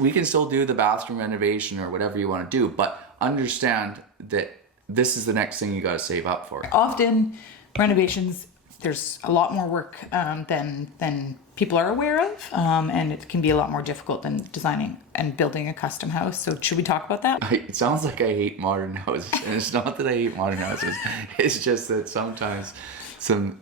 We can still do the bathroom renovation or whatever you want to do, but understand that this is the next thing you got to save up for. Often renovations, there's a lot more work than people are aware of, and it can be a lot more difficult than designing and building a custom house. So should we talk about that? It sounds like I hate modern houses, and it's not that I hate modern houses. It's just that sometimes some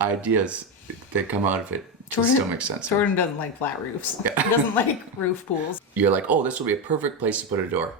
ideas that come out of it just don't make sense. Jordan doesn't like flat roofs. Yeah. He doesn't like roof pools. You're like, oh, this will be a perfect place to put a door.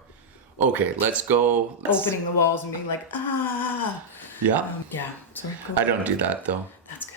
Okay, let's go. Opening the walls and being like, Yeah. yeah. Sorry, go I don't do that though. That's good.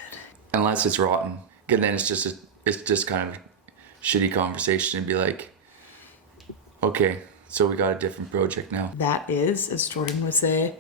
Unless it's rotten. And then it's just kind of shitty conversation and be like, okay, so we got a different project now. That is, as Jordan would say,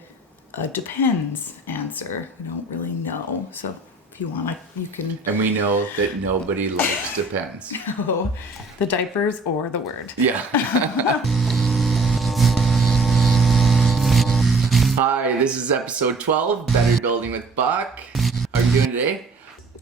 a depends answer. We don't really know. So if you want to, you can. And we know that nobody likes depends. Oh, the diapers or the word. Yeah. Hi, this is episode 12, Better Building with Buck. How are you doing today?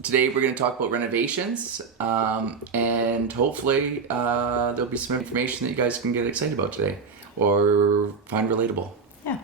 Today we're going to talk about renovations, and hopefully there'll be some information that you guys can get excited about today or find relatable. Yeah.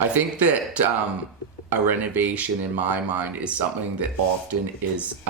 I think that a renovation in my mind is something that often is,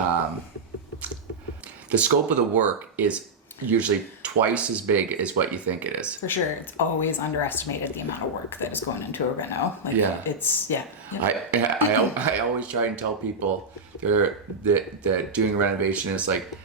the scope of the work is usually twice as big as what you think it is. For sure. It's always underestimated the amount of work that is going into a reno. Like, yeah. It's, yeah. I always try and tell people that doing a renovation is like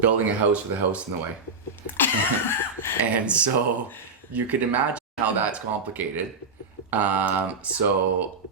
building a house with a house in the way. And so you could imagine how that's complicated. So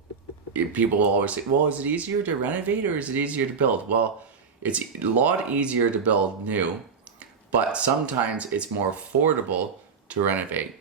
people will always say, well, is it easier to renovate or is it easier to build? Well, it's a lot easier to build new, but sometimes it's more affordable to renovate,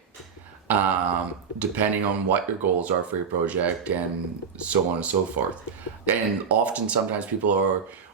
depending on what your goals are for your project and so on and so forth. And often sometimes people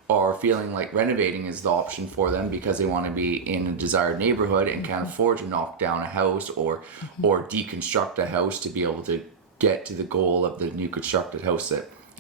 are feeling like renovating is the option for them because they want to be in a desired neighborhood and can't afford to knock down a house or deconstruct a house to be able to get to the goal of the new constructed house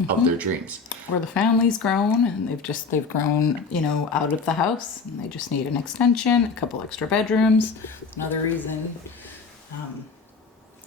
of their dreams. Or the family's grown and they've grown, out of the house and they just need an extension, a couple extra bedrooms. Another reason.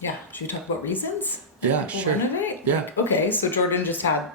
Yeah, should we talk about reasons? Yeah, People sure. Renovate? Yeah. Like, okay, so Jordan just had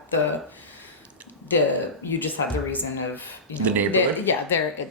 you just had the reason of the neighborhood.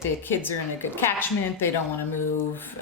The kids are in a good catchment. They don't want to move.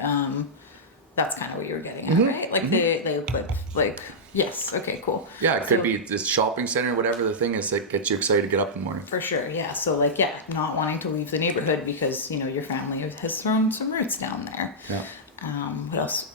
That's kind of what you were getting at, right? Like they live like. Yes. Okay. Cool. Yeah, it could be this shopping center, whatever the thing is that gets you excited to get up in the morning. For sure. Yeah. So not wanting to leave the neighborhood because your family has thrown some roots down there. Yeah. What else?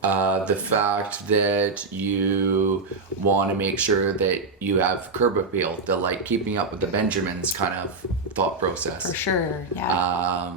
The fact that you want to make sure that you have curb appeal, the like keeping up with the Benjamins kind of thought process. For sure. Yeah.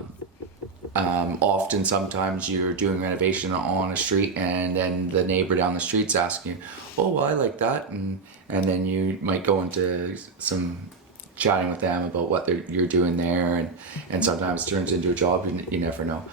Often sometimes you're doing renovation on a street and then the neighbor down the street's asking you, oh, well, I like that. And then you might go into some chatting with them about what you're doing there. And sometimes it turns into a job. You never know.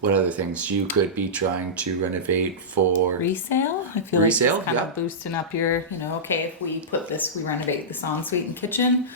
What other things you could be trying to renovate for? Resale? I feel resale, like it's kind of boosting up your, okay, if we renovate this ensuite and kitchen,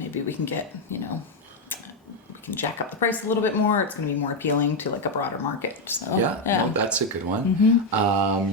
maybe we can get, we can jack up the price a little bit more. It's going to be more appealing to like a broader market. So yeah. No, that's a good one.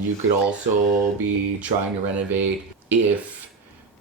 You could also be trying to renovate if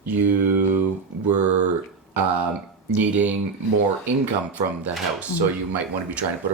you were needing more income from the house. So you might want to be trying to put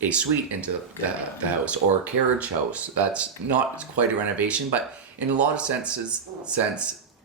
a suite into the house or a carriage house. That's not quite a renovation, but in a lot of sense,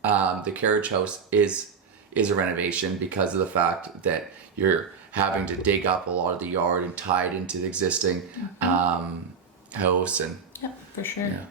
the carriage house is a renovation because of the fact that you're having to dig up a lot of the yard and tie it into the existing house. And yeah, for sure. Yeah.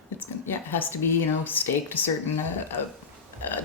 It has to be staked a certain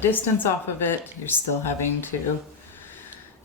distance off of it. You're still having to.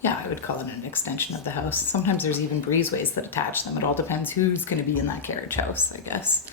Yeah, I would call it an extension of the house. Sometimes there's even breezeways that attach them. It all depends who's going to be in that carriage house, I guess.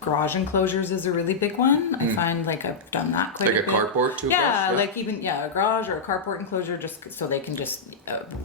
Garage enclosures is a really big one. I find I've done that quite a bit. Like a carport too? Yeah, a garage or a carport enclosure just so they can just,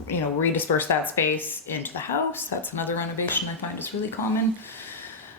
redisperse that space into the house. That's another renovation I find is really common.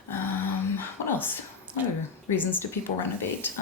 What else? What other reasons do people renovate?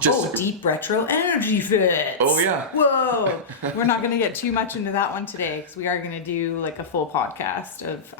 Deep retro energy fits. Oh, yeah. Whoa. We're not going to get too much into that one today because we are going to do like a full podcast of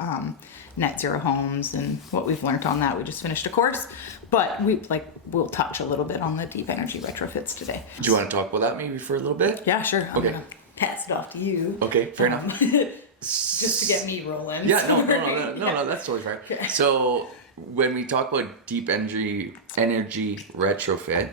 net zero homes and what we've learned on that. We just finished a course, but we'll touch a little bit on the deep energy retrofits today. Do you want to talk about that maybe for a little bit? Yeah, sure. I'm Okay. gonna pass it off to you. Okay, fair enough. Just to get me rolling. Yeah, no, Sorry. that's totally fair. Okay. So when we talk about deep energy retrofit,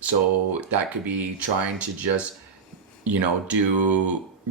so that could be trying to just,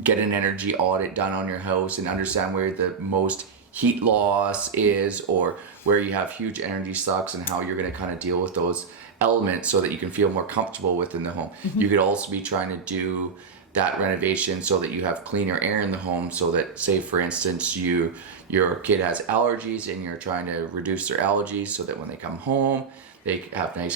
get an energy audit done on your house and understand where the most heat loss is, or where you have huge energy sucks and how you're going to kind of deal with those elements so that you can feel more comfortable within the home. Mm-hmm. You could also be trying to do that renovation so that you have cleaner air in the home, so that, say for instance, your kid has allergies and you're trying to reduce their allergies so that when they come home they have nice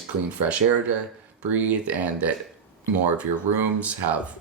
clean fresh air to breathe, and that more of your rooms have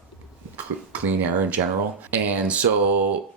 clean air in general. And so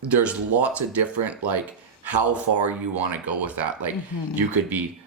there's lots of different, like, how far you want to go with that. Like, you could be,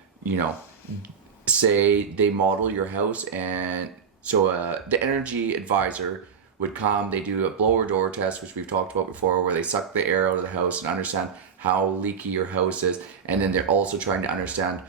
say they model your house, and so the energy advisor would come, they do a blower door test, which we've talked about before, where they suck the air out of the house and understand how leaky your house is. And then they're also trying to understand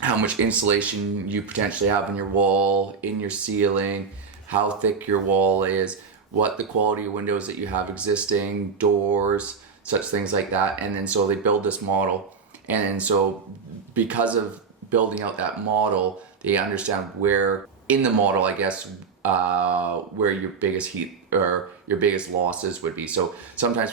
how much insulation you potentially have in your wall, in your ceiling, how thick your wall is, what the quality of windows that you have existing, doors, such things like that. And then so they build this model. And then so because of building out that model, they understand where in the model, I guess, where your biggest heat or your biggest losses would be. So sometimes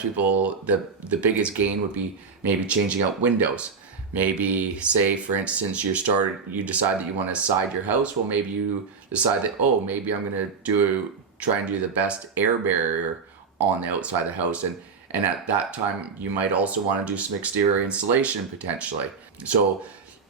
people, the biggest gain would be maybe changing out windows. Maybe, say for instance, you decide that you want to side your house. Well, maybe you decide that, maybe I'm going to try and do the best air barrier on the outside of the house. And at that time, you might also want to do some exterior insulation potentially. So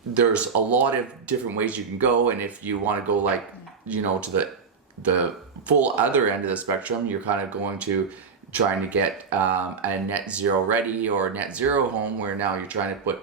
there's a lot of different ways you can go. And if you want to go to the full other end of the spectrum, you're kind of going to trying to get a net zero ready or a net zero home, where now you're trying to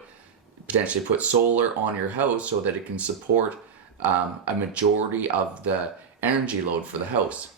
potentially put solar on your house so that it can support a majority of the energy load for the house.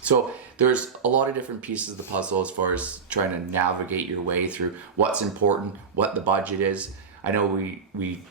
So there's a lot of different pieces of the puzzle as far as trying to navigate your way through what's important, what the budget is. I know we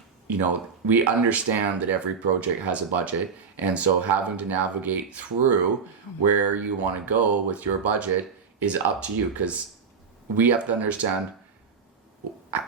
understand that every project has a budget, and so having to navigate through where you want to go with your budget is up to you, because we have to understand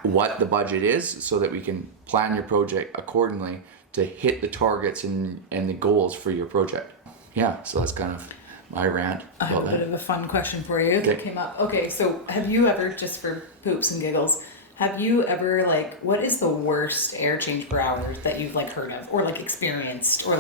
what the budget is so that we can plan your project accordingly to hit the targets and the goals for your project. Yeah, so that's kind of my rant I about have a bit of a fun question for you that came up. Okay, so have you ever, just for poops and giggles, have you ever, what is the worst air change per hour that you've heard of or experienced, or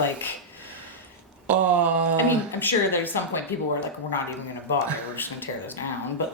I mean, I'm sure there's some point people were we're not even gonna bother, we're just gonna tear those down, but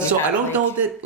so I don't know that,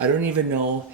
I don't even know.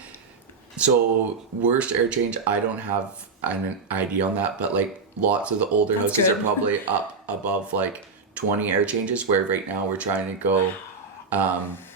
So worst air change, I don't have an idea on that, but lots of the older That's houses good. are probably up above 20 air changes, where right now we're trying to go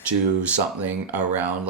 to something around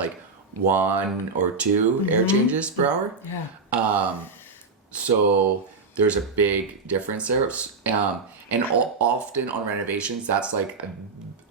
1 or 2 air changes per hour. Yeah. So there's a big difference there. And often on renovations, that's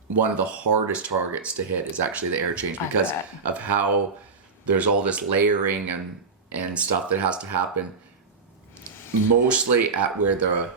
one of the hardest targets to hit is actually the air change, because of how there's all this layering and stuff that has to happen mostly at where the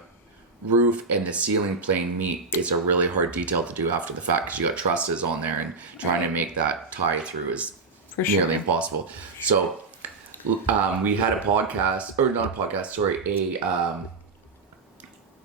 roof and the ceiling plane meet. Is a really hard detail to do after the fact, because you got trusses on there, and trying to make that tie through is nearly impossible. So we had a podcast, or not a podcast, sorry, a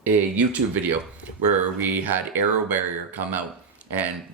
YouTube video where we had Aero Barrier come out, and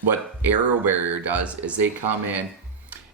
what Aero Barrier does is they come in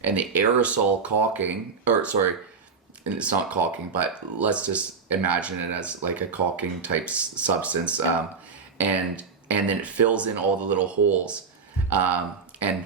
and the aerosol caulking, and it's not caulking, but let's just imagine it as a caulking type substance, and then it fills in all the little holes, and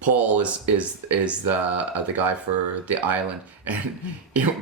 Paul is the guy for the island, and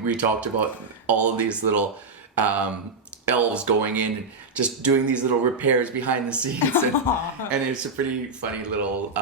we talked about all of these little elves going in and just doing these little repairs behind the scenes, and it's a pretty funny little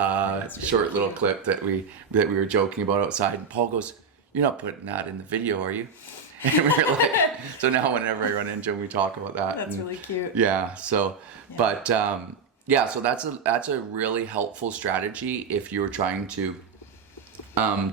short little clip that we were joking about outside. And Paul goes, you're not putting that in the video, are you? And we were like, so now whenever I run into him, we talk about that. That's really cute. Yeah. So, but so that's a really helpful strategy if you were trying to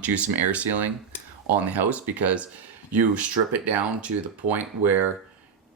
do some air sealing on the house, because you strip it down to the point where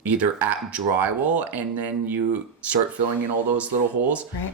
either at drywall and then you start filling in all those little holes, Right.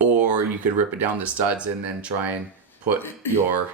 or you could rip it down to studs and then try and put your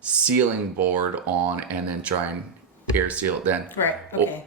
sealing board on and then try and air seal it then. Right. Okay.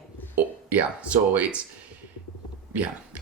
Yeah. So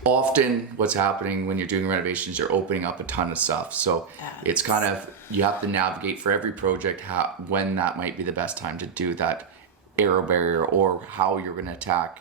often what's happening when you're doing renovations, you're opening up a ton of stuff. So it's kind of, you have to navigate for every project when that might be the best time to do that air barrier, or how you're going to attack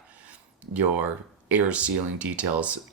your air sealing details.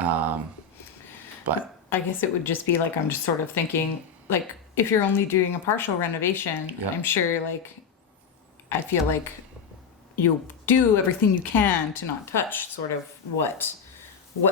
But I guess it would just be like, I'm just sort of thinking, like, if you're only doing a partial renovation, Yeah. I'm sure, like, I feel like you do everything you can to not touch sort of what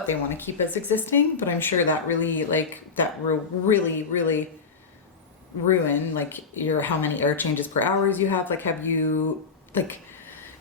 they want to keep as existing, but I'm sure that really, like, that will really, really ruin, like, your, how many air changes per hours you have. Like, have you, like,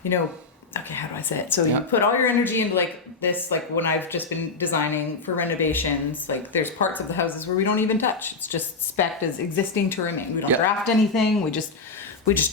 you know, okay, how do I say it? So Yeah. you put all your energy into like this, like when I've just been designing for renovations, like there's parts of the houses where we don't even touch. It's just spec'd as existing to remain. We don't Yeah. draft anything. We just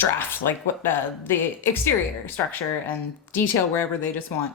draft like what the exterior structure and detail wherever they just want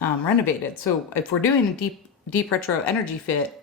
renovated. So if we're doing a deep retro energy fit,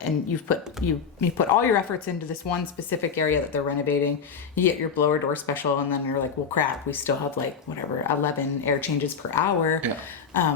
and you put all your efforts into this one specific area that they're renovating, you get your blower door special, and then you're like, well, crap, we still have like whatever 11 air changes per hour. Yeah.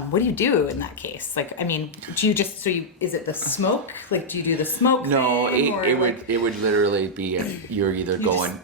What do you do in that case? Like, I mean, do you just is it the smoke? Like, do you do the smoke? no, thing, or it would literally be you're either going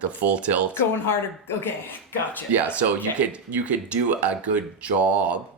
the full tilt. going harder. Okay, gotcha. Yeah, so Okay. you could do a good job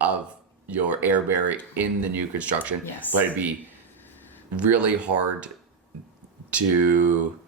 of your air barrier in the new construction, Yes. but it'd be really hard to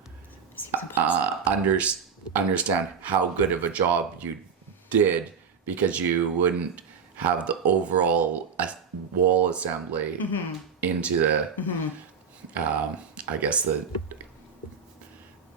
understand how good of a job you did, because you wouldn't have the overall wall assembly into the I guess the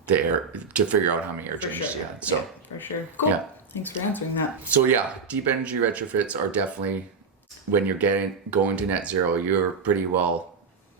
air, to figure out how many air changes you had. So yeah, for sure. Cool. Yeah. Thanks for answering that. So yeah, deep energy retrofits are definitely, when you're going to net zero, you're pretty well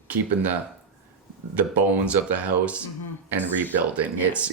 keeping the bones of the house and rebuilding. Yeah. It's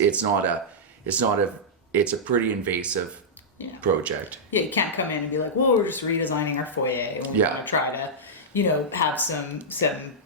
a pretty invasive Yeah. project. Yeah, you can't come in and be like, well, we're just redesigning our foyer and we're Yeah. gonna try to, you know, have some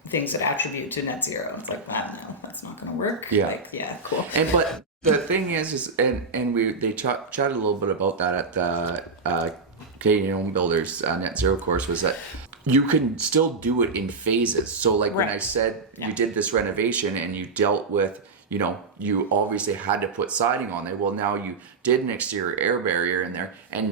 things that attribute to net zero. It's like, well, no, that's not gonna work. Yeah. Like, yeah, cool. But the thing is they chatted a little bit about that at the Canadian Home Builders Net Zero course, was that you can still do it in phases. So like when Right. I said Yeah. you did this renovation and you dealt with, you know, you obviously had to put siding on there. Well, now you did an exterior air barrier in there, and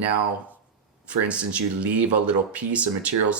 now, for instance, you leave a little piece of material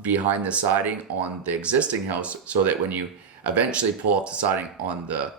behind the siding on the existing house, so that when you eventually pull off the siding on the,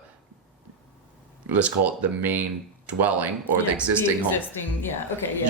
let's call it the main dwelling or the existing home, yeah, okay, yeah.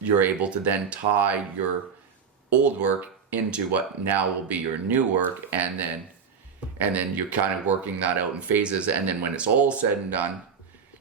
you're able to then tie your old work into what now will be your new work, and then you're kind of working that out in phases, and then when it's all said and done,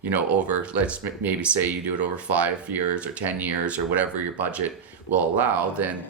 you know, over, let's maybe say you do it over 5 years or 10 years or whatever your budget will allow, then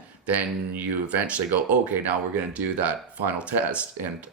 you eventually go, okay, now we're going to do that final test and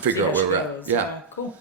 figure out where we're at. Yeah. Cool.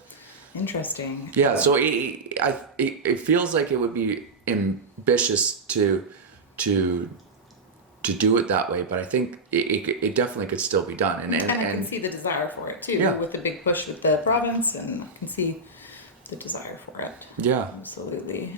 Interesting. Yeah, so it feels like it would be ambitious to do it that way, but I think it definitely could still be done. And I can see the desire for it too, Yeah. with the big push with the province, and I can see the desire for it. yeah, Absolutely.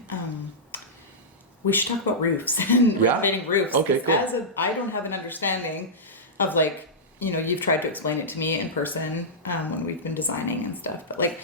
We should talk about roofs and Yeah? renovating roofs. Okay, 'Cause cool. I don't have an understanding of, like, you know, you've tried to explain it to me in person when we've been designing and stuff, but like,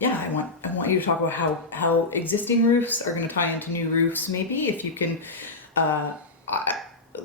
yeah, I want you to talk about how existing roofs are going to tie into new roofs. Maybe if you can,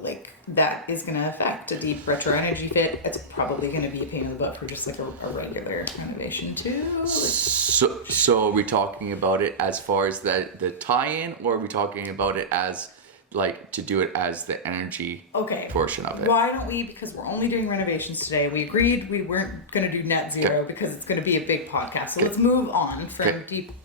like, that is going to affect a deep retro energy fit. It's probably going to be a pain in the butt for just like a regular renovation too. So are we talking about it as far as the tie-in, or are we talking about it as like to do it as the energy Okay. portion of it. Why don't we, because we're only doing renovations today, we agreed we weren't going to do net zero because it's going to be a big podcast. So let's move on from deep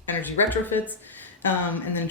energy retrofits. And then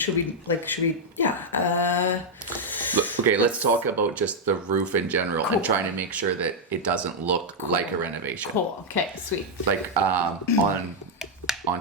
Okay, let's talk about just the roof in general and trying to make sure that it doesn't look like a renovation. Cool. Okay, sweet. Like on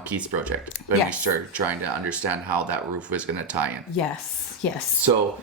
Keith's project, when we started trying to understand how that roof was going to tie in. Yes. So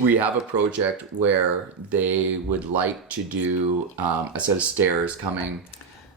we have a project where they would like to do a set of stairs coming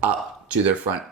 up to their front,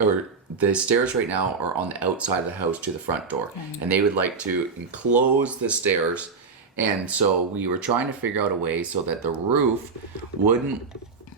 or the stairs right now are on the outside of the house to the front door, and they would like to enclose the stairs. And so we were trying to figure out a way so that the roof wouldn't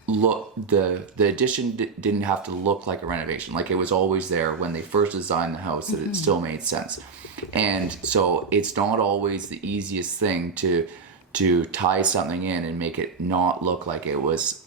look, the addition didn't have to look like a renovation, like it was always there when they first designed the house, that it still made sense. And so it's not always the easiest thing to tie something in and make it not look like it was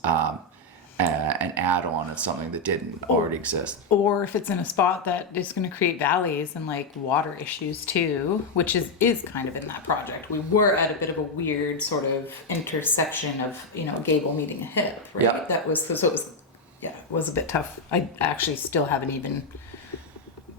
an add-on of something that didn't already exist. Or if it's in a spot that is going to create valleys and like water issues too, which is kind of in that project. We were at a bit of a weird sort of intersection of, a gable meeting a hip, right? Yeah. That was, so it was a bit tough. I actually still haven't even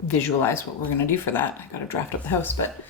visualized what we're going to do for that. I got to draft up the house, but,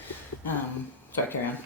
sorry, carry on.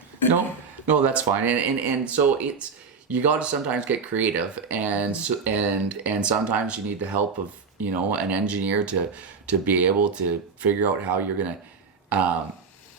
No, that's fine. And so it's, you got to sometimes get creative, and sometimes you need the help of an engineer to be able to figure out how you're gonna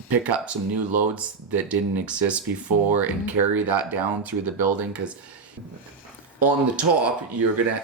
pick up some new loads that didn't exist before and carry that down through the building. Because on the top you're gonna,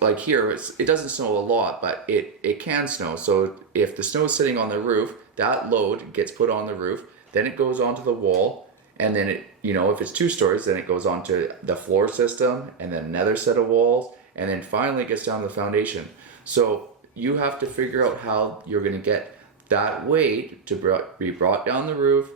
like here, it doesn't snow a lot, but it can snow. So if the snow is sitting on the roof, that load gets put on the roof, then it goes onto the wall. And then it, if it's 2 stories, then it goes on to the floor system, and then another set of walls, and then finally it gets down to the foundation. So you have to figure out how you're going to get that weight to be brought down the roof,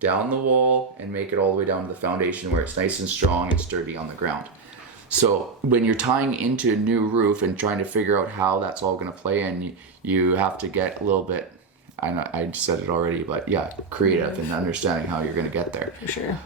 down the wall, and make it all the way down to the foundation where it's nice and strong and sturdy on the ground. So when you're tying into a new roof and trying to figure out how that's all going to play in, you have to get a little bit, I said it already, but creative and understanding how you're going to get there. For sure.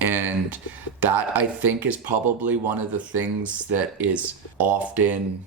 And that, I think, is probably one of the things that is often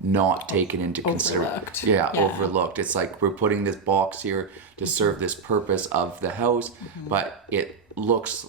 not taken into consideration. Overlooked. It's like we're putting this box here to serve this purpose of the house, but it looks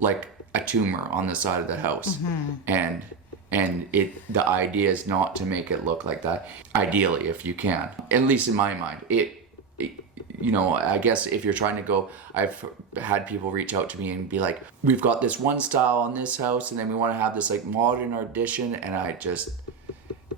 like a tumor on the side of the house. And the idea is not to make it look like that. Ideally, if you can, at least in my mind, I guess if you're trying to go, I've had people reach out to me and be like, we've got this one style on this house, and then we want to have this like modern addition, and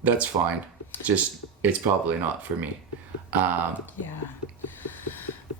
that's fine. Just, it's probably not for me.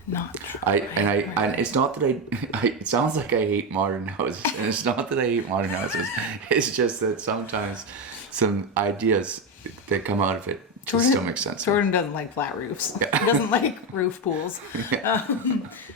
Not and it's not that it sounds like I hate modern houses, and it's not that I hate modern houses. It's just that sometimes some ideas that come out of it just don't make sense. Jordan doesn't like flat roofs. He doesn't like roof pools.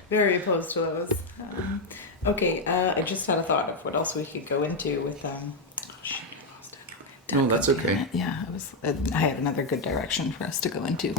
Very opposed to those. Okay, I just had a thought of what else we could go into with No, that's okay. Yeah, I had another good direction for us to go into.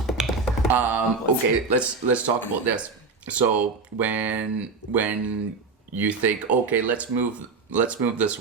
Okay, let's talk about this. So when you think, okay, let's move this,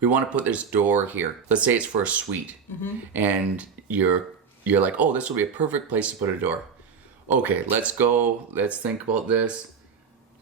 we want to put this door here. Let's say it's for a suite, and you're like, oh, this will be a perfect place to put a door. Okay, let's think about this.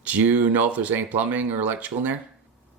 Do you know if there's any plumbing or electrical in there?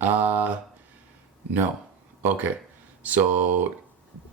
No. Okay, so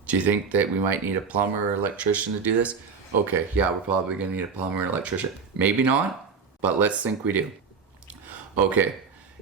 do you think that we might need a plumber or electrician to do this? Okay, yeah, we're probably gonna need a plumber and electrician. Maybe not, but let's think we do. Okay,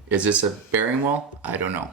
is this a bearing wall? I don't know.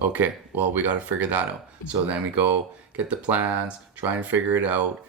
Okay, well, we gotta figure that out. So then we go get the plans, try and figure it out.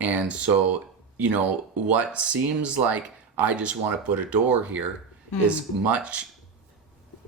And so, what seems like I just wanna put a door here is much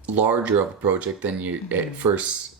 larger of a project than you at first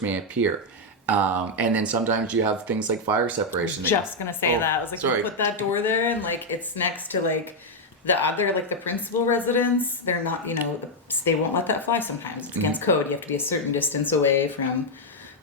may appear. And then sometimes you have things like fire separation. Just gonna say that. I was like, you put that door there, and like it's next to like the other, like the principal residence. They're not, they won't let that fly sometimes. It's against code. You have to be a certain distance away from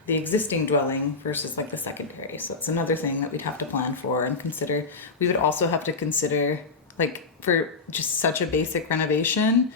the existing dwelling versus like the secondary. So it's another thing that we'd have to plan for and consider. We would also have to consider like for just such a basic renovation,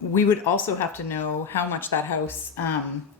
we would also have to know how much that house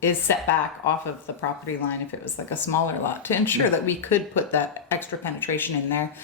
is set back off of the property line if it was like a smaller lot to ensure that we could put that extra penetration in there.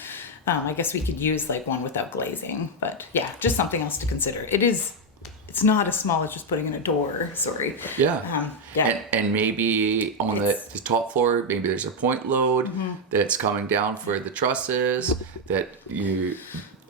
I guess we could use like one without glazing, but yeah, just something else to consider. It's not as small as just putting in a door. Sorry. Yeah. Yeah. And maybe on the top floor, maybe there's a point load that's coming down for the trusses that you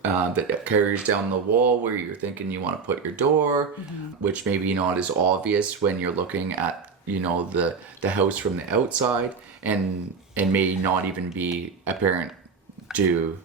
that carries down the wall where you're thinking you want to put your door, which maybe not as obvious when you're looking at, you know, the house from the outside, and may not even be apparent to,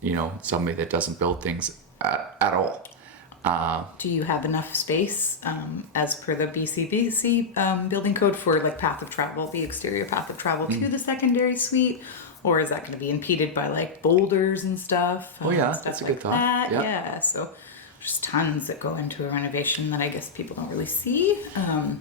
you know, somebody that doesn't build things at all. Do you have enough space as per the BCBC building code for like path of travel, the exterior path of travel to the secondary suite? Or is that going to be impeded by like boulders and stuff? Oh yeah, stuff that's a like good thought. Yeah, so there's tons that go into a renovation that I guess people don't really see.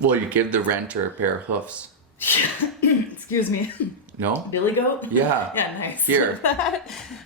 Well, you give the renter a pair of hoofs. Excuse me. No? Billy goat? Yeah. Yeah, nice. Here.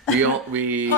we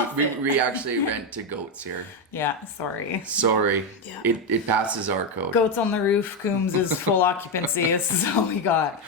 actually rent to goats here. Yeah, sorry. Sorry. Yeah. It passes our code. Goats on the roof, Coombs is full occupancy. This is all we got.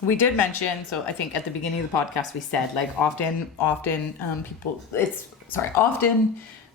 We did mention, so I think at the beginning of the podcast we said like often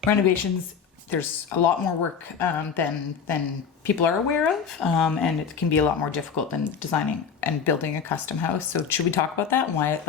renovations, there's a lot more work than people are aware of, and it can be a lot more difficult than designing and building a custom house. So should we talk about that and why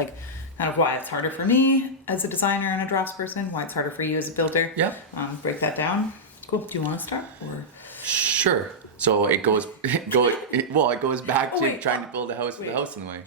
why it's harder for me as a designer and a draftsperson, why it's harder for you as a builder? Yep. Break that down. Cool. Do you want to start or? Sure. So it goes back to trying to build a house with a house in the way.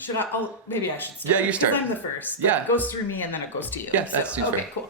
Maybe I should start. Yeah, you start. Because I'm the first. Yeah. It goes through me and then it goes to you. Yeah, that seems okay, fair. Cool.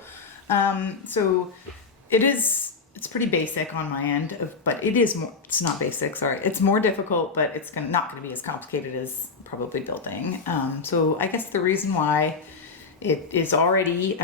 So it's pretty basic on my end, but it's not basic, sorry. It's more difficult, but it's not going to be as complicated as probably building. So I guess the reason why it is already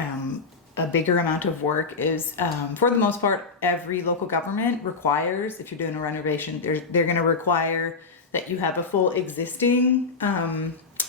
a bigger amount of work is, for the most part, every local government requires, if you're doing a renovation, they're going to require that you have a full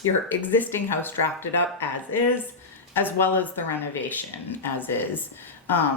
your existing house drafted up as is, as well as the renovation as is.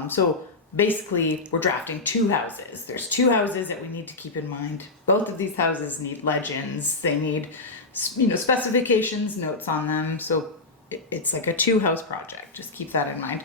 So basically we're drafting two houses. There's two houses that we need to keep in mind. Both of these houses need legends. They need, specifications, notes on them. So it's like a 2-house project. Just keep that in mind.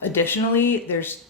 Additionally, there's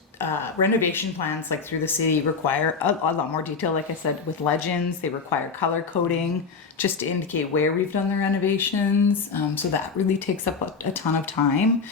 renovation plans like through the city require a lot more detail. Like I said, with legends, they require color coding just to indicate where we've done the renovations. So that really takes up a ton of time.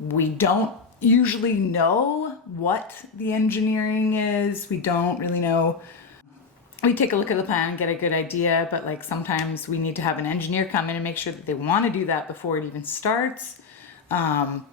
We don't usually know what the engineering is. We don't really know. We take a look at the plan and get a good idea, but like sometimes we need to have an engineer come in and make sure that they want to do that before it even starts. How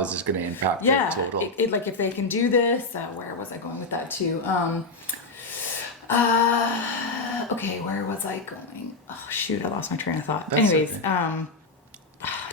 is this going to impact the total? Like if they can do this, where was I going with that too? Okay, where was I going? Oh shoot, I lost my train of thought. That's Anyways, okay.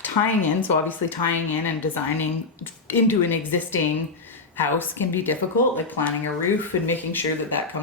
Tying in, so obviously tying in and designing into an existing house can be difficult, like planning a roof and making sure that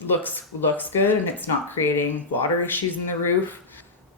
looks good and it's not creating water issues in the roof.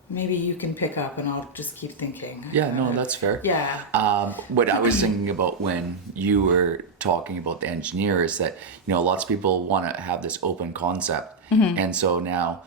Maybe you can pick up and I'll just keep thinking. Yeah, no, that's fair. Yeah. What I was thinking about when you were talking about the engineer is that, lots of people want to have this open concept. And so now,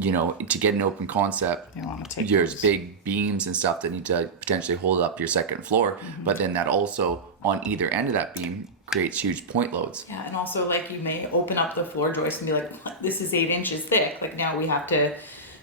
to get an open concept, there's big beams and stuff that need to potentially hold up your second floor. But then that also, on either end of that beam, creates huge point loads. Yeah, and also like you may open up the floor joist and be like, this is 8 inches thick. Like now we have to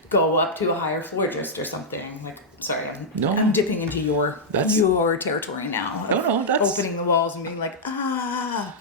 go up to a higher floor joist or something. Like, sorry, I'm dipping into your territory now. No, that's opening the walls and being like, Yeah.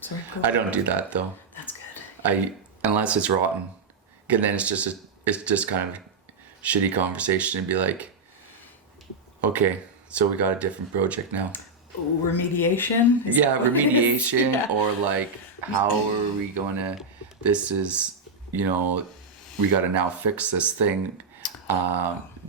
Sorry. I don't do that though. That's good. Unless it's rotten. And then it's just kind of shitty conversation and be like, okay, so we got a different project now. Remediation? Remediation. Yeah. Or like, how are we gonna, this is, we gotta now fix this thing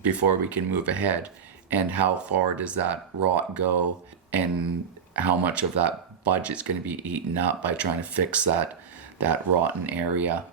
before we can move ahead. And how far does that rot go? And how much of that budget's gonna be eaten up by trying to fix that rotten area?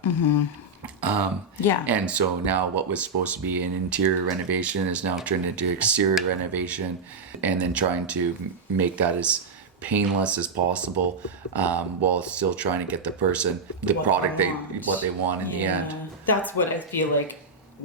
Yeah. And so now what was supposed to be an interior renovation is now turned into exterior renovation, and then trying to make that as painless as possible, while still trying to get the person the What product they want. what they want in the end. That's what I feel like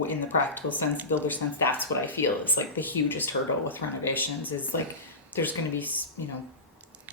in the practical sense, builder sense, that's what I feel is like the hugest hurdle with renovations is like there's going to be,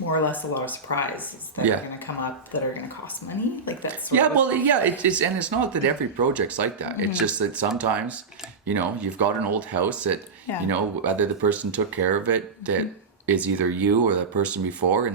more or less a lot of surprises that are going to come up that are going to cost money. Like that's sort of it's not that every project's like that. It's just that sometimes, you've got an old house that, whether the person took care of it, that is either you or the person before.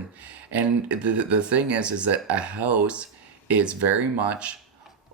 And the thing is that a house is very much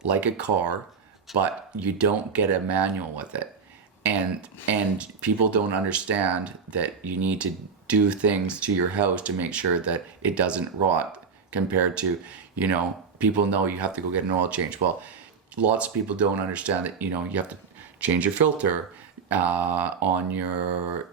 like a car, but you don't get a manual with it. And people don't understand that you need to do things to your house to make sure that it doesn't rot, compared to, people know you have to go get an oil change. Well, lots of people don't understand that, you have to change your filter on your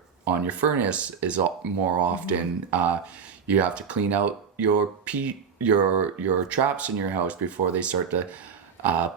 furnace is more often. You have to clean out your traps in your house before they start to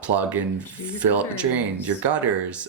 plug and fill drains, your gutters.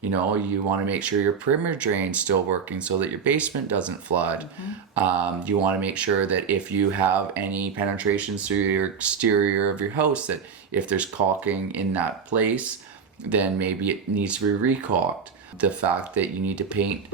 You want to make sure your perimeter drain's still working so that your basement doesn't flood. You want to make sure that if you have any penetrations through your exterior of your house, that if there's caulking in that place, then maybe it needs to be re-caulked. The fact that you need to paint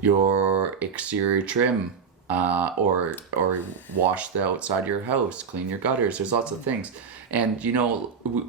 your exterior trim, or wash the outside of your house, clean your gutters. There's lots of things. And,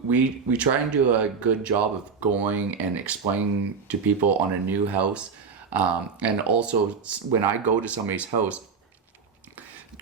we try and do a good job of going and explaining to people on a new house. And also when I go to somebody's house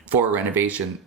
for a renovation,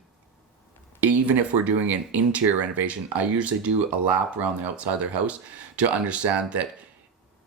even if we're doing an interior renovation, I usually do a lap around the outside of their house to understand that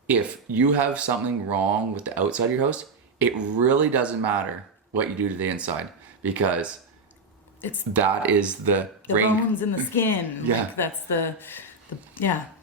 if you have something wrong with the outside of your house, it really doesn't matter what you do to the inside, because that is the bones in the skin. Yeah. Like that's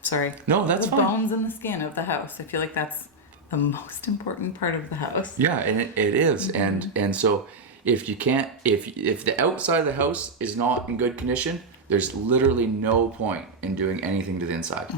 sorry. No, that's the fine. bones in the skin of the house. I feel like that's the most important part of the house. Yeah, and it is. And so if you can't, if the outside of the house is not in good condition, there's literally no point in doing anything to the inside.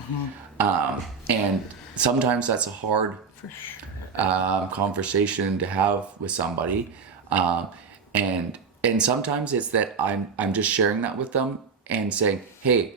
And sometimes that's a hard For sure. conversation to have with somebody. And sometimes it's that I'm just sharing that with them and saying, hey,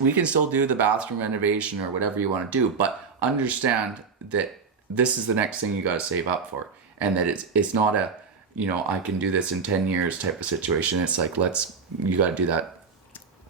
we can still do the bathroom renovation or whatever you want to do, but understand that this is the next thing you got to save up for, and that it's not a, I can do this in 10 years type of situation. It's like, you got to do that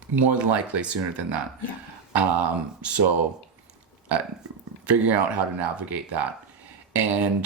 more than likely sooner than that. Yeah. So figuring out how to navigate that. And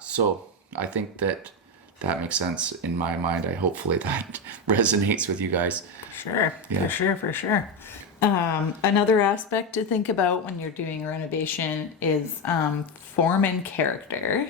so I think that makes sense in my mind. Hopefully that resonates with you guys. Sure. Yeah. For sure. Another aspect to think about when you're doing a renovation is form and character.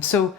So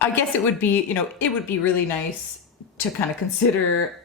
I guess it would be, it would be really nice to kind of consider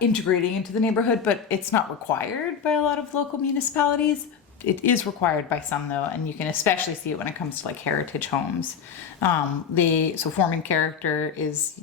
integrating into the neighborhood, but it's not required by a lot of local municipalities. It is required by some though, and you can especially see it when it comes to like heritage homes. So forming character is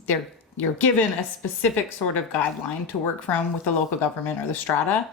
you're given a specific sort of guideline to work from with the local government or the strata,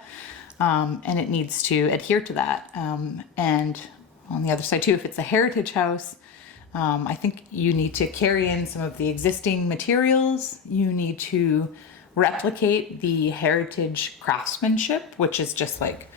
and it needs to adhere to that. And on the other side too, if it's a heritage house, I think you need to carry in some of the existing materials. You need to replicate the heritage craftsmanship, which is just like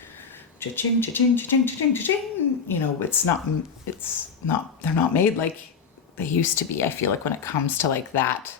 cha-ching, cha-ching, cha-ching, cha-ching, cha-ching. They're not made like they used to be. I feel like when it comes to like that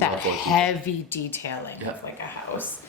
heavy detailing of like a house.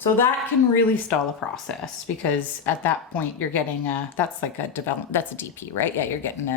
So that can really stall a process, because at that point you're getting that's a DP, right? Yeah, you're getting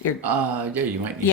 you might need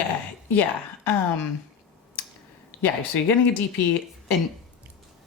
so you're getting a DP, and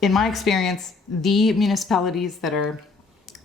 in my experience, the municipalities that are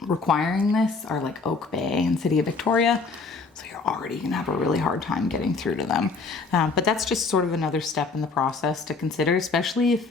requiring this are like Oak Bay and City of Victoria, so you're already gonna have a really hard time getting through to them. But that's just sort of another step in the process to consider, especially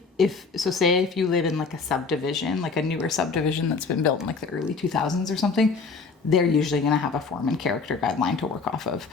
say if you live in like a subdivision, like a newer subdivision that's been built in like the early 2000s or something, they're usually going to have a form and character guideline to work off of.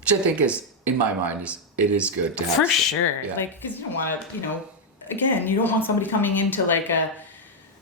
Which I think is, in my mind, it is good to have. For sure. Yeah. Like, because you don't want to, again, you don't want somebody coming into like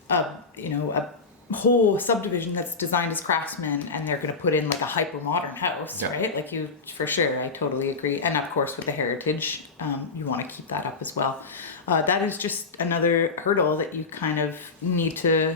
a whole subdivision that's designed as craftsmen and they're going to put in like a hyper modern house, Yeah. right? Like you, for sure, I totally agree. And of course, with the heritage, you want to keep that up as well. That is just another hurdle that you kind of need to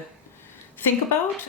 think about.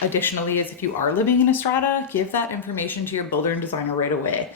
Additionally, is if you are living in a strata, give that information to your builder and designer right away.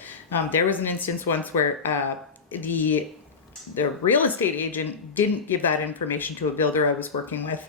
There was an instance once where the real estate agent didn't give that information to a builder I was working with.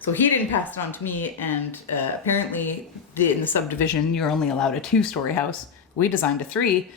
So he didn't pass it on to me, and apparently in the subdivision, you're only allowed a 2-story house. We designed a 3.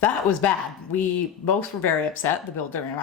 That was bad. We both were very upset, the builder and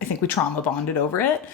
I think we trauma bonded over it.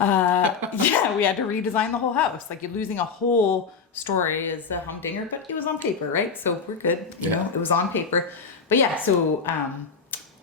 Yeah, we had to redesign the whole house. Like, you're losing a whole story as a humdinger, but it was on paper, right? So we're good. You know, it was on paper. But yeah, so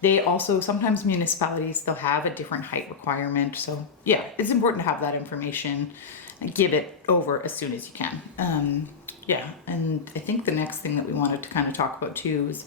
they also, sometimes municipalities, they'll have a different height requirement. So yeah, it's important to have that information and give it over as soon as you can. Yeah, and I think the next thing that we wanted to kind of talk about too is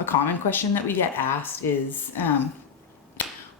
a common question that we get asked is,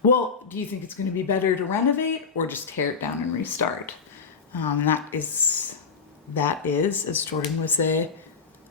well, do you think it's going to be better to renovate or just tear it down and restart? And that is, as Jordan would say,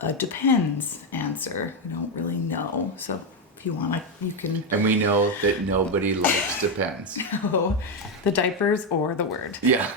a depends answer. We don't really know. So if you want to, you can. And we know that nobody likes depends. Oh, the diapers or the word. Yeah.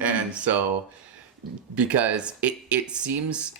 And so, because it seems,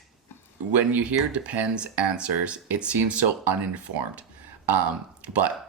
when you hear depends answers, it seems so uninformed. But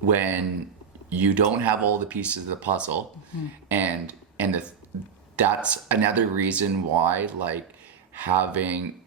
when you don't have all the pieces of the puzzle, and that's another reason why, like, having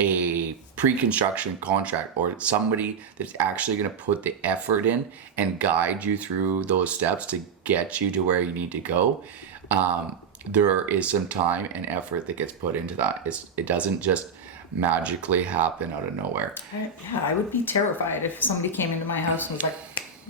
a pre-construction contract or somebody that's actually going to put the effort in and guide you through those steps to get you to where you need to go, there is some time and effort that gets put into that. It doesn't just magically happen out of nowhere. Yeah, I would be terrified if somebody came into my house and was like,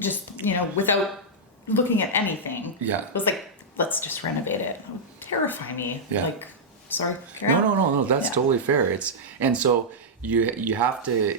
just, without looking at anything, was like, let's just renovate it. It would terrify me. Yeah. Like, sorry, Karen? No, that's totally fair. And so you have to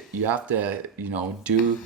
do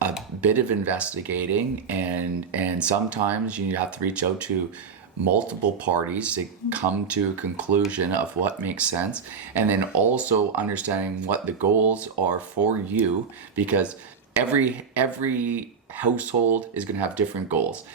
a bit of investigating, and sometimes you have to reach out to multiple parties to come to a conclusion of what makes sense, and then also understanding what the goals are for you, because every household is going to have different goals.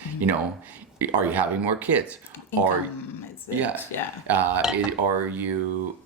Are you having more kids? Income is it? Yeah. Are you?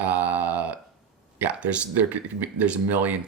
There's a million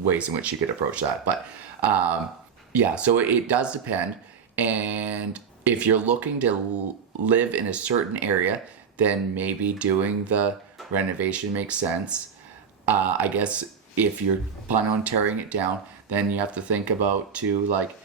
ways in which you could approach that, but so it does depend. And if you're looking to live in a certain area, then maybe doing the renovation makes sense. I guess if you're planning on tearing it down, then you have to think about too, like,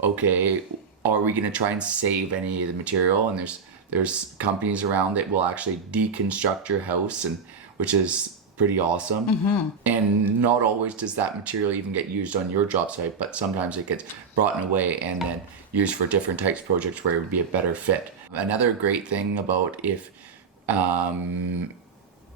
okay, are we going to try and save any of the material? And there's companies around that will actually deconstruct your house, and which is pretty awesome. And not always does that material even get used on your job site, but sometimes it gets brought away and then used for different types of projects where it would be a better fit. Another great thing about if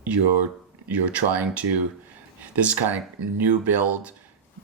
you're trying to, this is kind of new build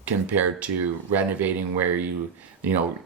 compared to renovating, where you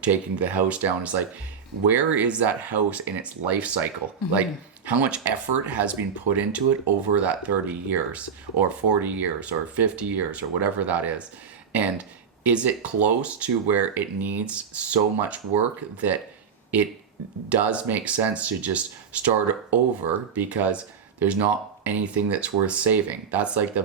taking the house down, is like, where is that house in its life cycle? Like, how much effort has been put into it over that 30 years or 40 years or 50 years or whatever that is? And is it close to where it needs so much work that it does make sense to just start over because there's not anything that's worth saving? That's like the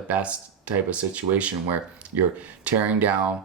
best type of situation where you're tearing down,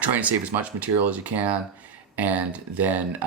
trying to save as much material as you can, and then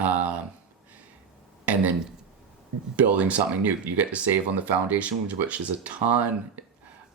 building something new. You get to save on the foundation, which is a ton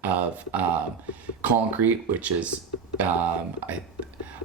of concrete, which is I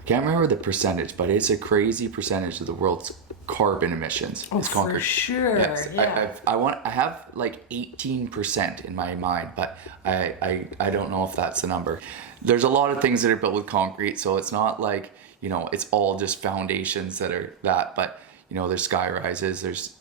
can't remember the percentage, but it's a crazy percentage of the world's carbon emissions. Oh, is concrete. for sure. Yes. Yeah. I have like 18% in my mind, but I don't know if that's the number. There's a lot of things that are built with concrete, so it's not like, it's all just foundations that are that, but there's sky rises, there's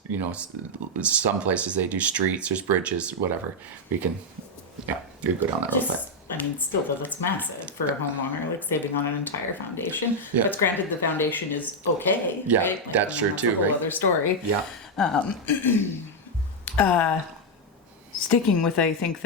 some places they do streets, there's bridges, whatever. We can you go down that real quick. I mean, still though, that's massive for a homeowner, like saving on an entire foundation. Yeah. But granted, the foundation is okay. Yeah, right? Like, that's I mean, true that's too, a whole right? other story. Yeah. Sticking with, I think,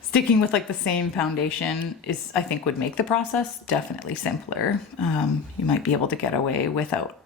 sticking with like the same foundation is, I think, would make the process definitely simpler. You might be able to get away without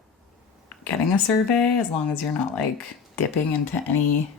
getting a survey as long as you're not like dipping into any.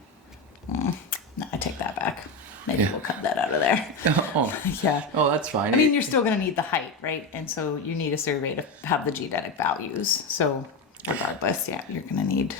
No, I take that back. Maybe we'll cut that out of there. Oh, Yeah. oh, that's fine. I mean, you're still going to need the height, right? And so you need a survey to have the geodetic values. So regardless, yeah, you're going to need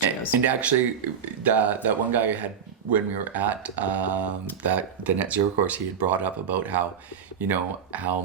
geos. And actually, that one guy I had when we were at the net zero course, he had brought up about how, you know, how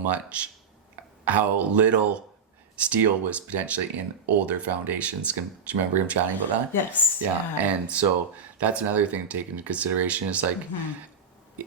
little steel was potentially in older foundations. Do you remember him chatting about that? Yes. Yeah. And so that's another thing to take into consideration. Is like,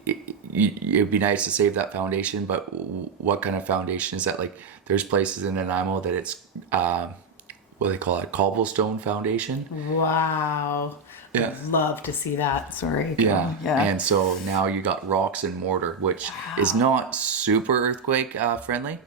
it'd be nice to save that foundation, but what kind of foundation is that? Like, there's places in Nanaimo that it's what they call it, cobblestone foundation. Wow. Yeah. I'd love to see that. Sorry. Yeah. Yeah. And so now you got rocks and mortar, which is not super earthquake friendly,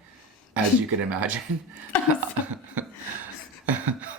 as you can imagine.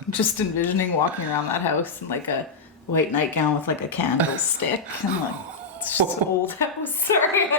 Just envisioning walking around that house in like a white nightgown with like a candlestick and like it's just an old house. Sorry,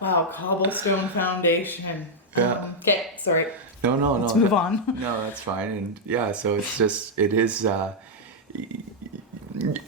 wow, cobblestone foundation. Yeah. Okay, sorry. No. Let's move on. No, that's fine. And yeah, so it is.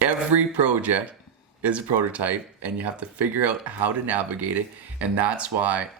Every project is a prototype, and you have to figure out how to navigate it. And that's why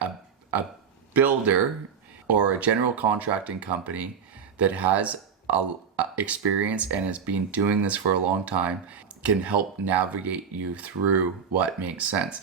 a builder or a general contracting company that has a experience and has been doing this for a long time can help navigate you through what makes sense.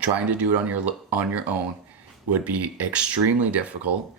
Trying to do it on your own would be extremely difficult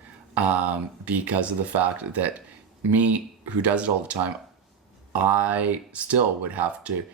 because of the fact that me, who does it all the time, I still would have to,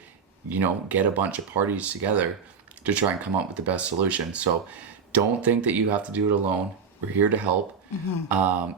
you know, get a bunch of parties together to try and come up with the best solution. So don't think that you have to do it alone. We're here to help.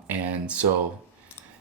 And so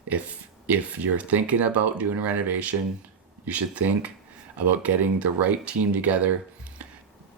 if you're thinking about doing a renovation, you should think about getting the right team together,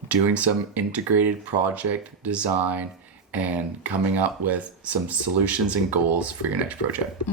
doing some integrated project design, and coming up with some solutions and goals for your next project.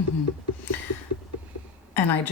And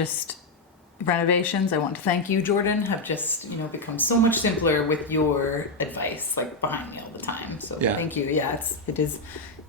Renovations, I want to thank you, Jordan, have just, you know, become so much simpler with your advice, like behind me all the time. So thank you. Yeah,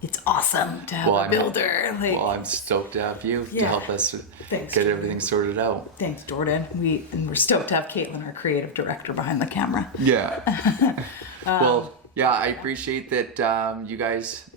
it's awesome to have a builder. I'm stoked to have you to help us get everything sorted out. Thanks, Jordan. We're stoked to have Caitlin, our creative director, behind the camera. Yeah. Well, yeah, I appreciate that you guys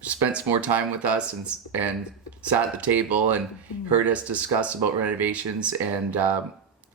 spent some more time with us and sat at the table and heard us discuss about renovations, and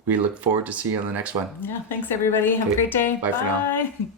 we look forward to seeing you on the next one. Yeah, thanks everybody. Have a great day. Bye for now.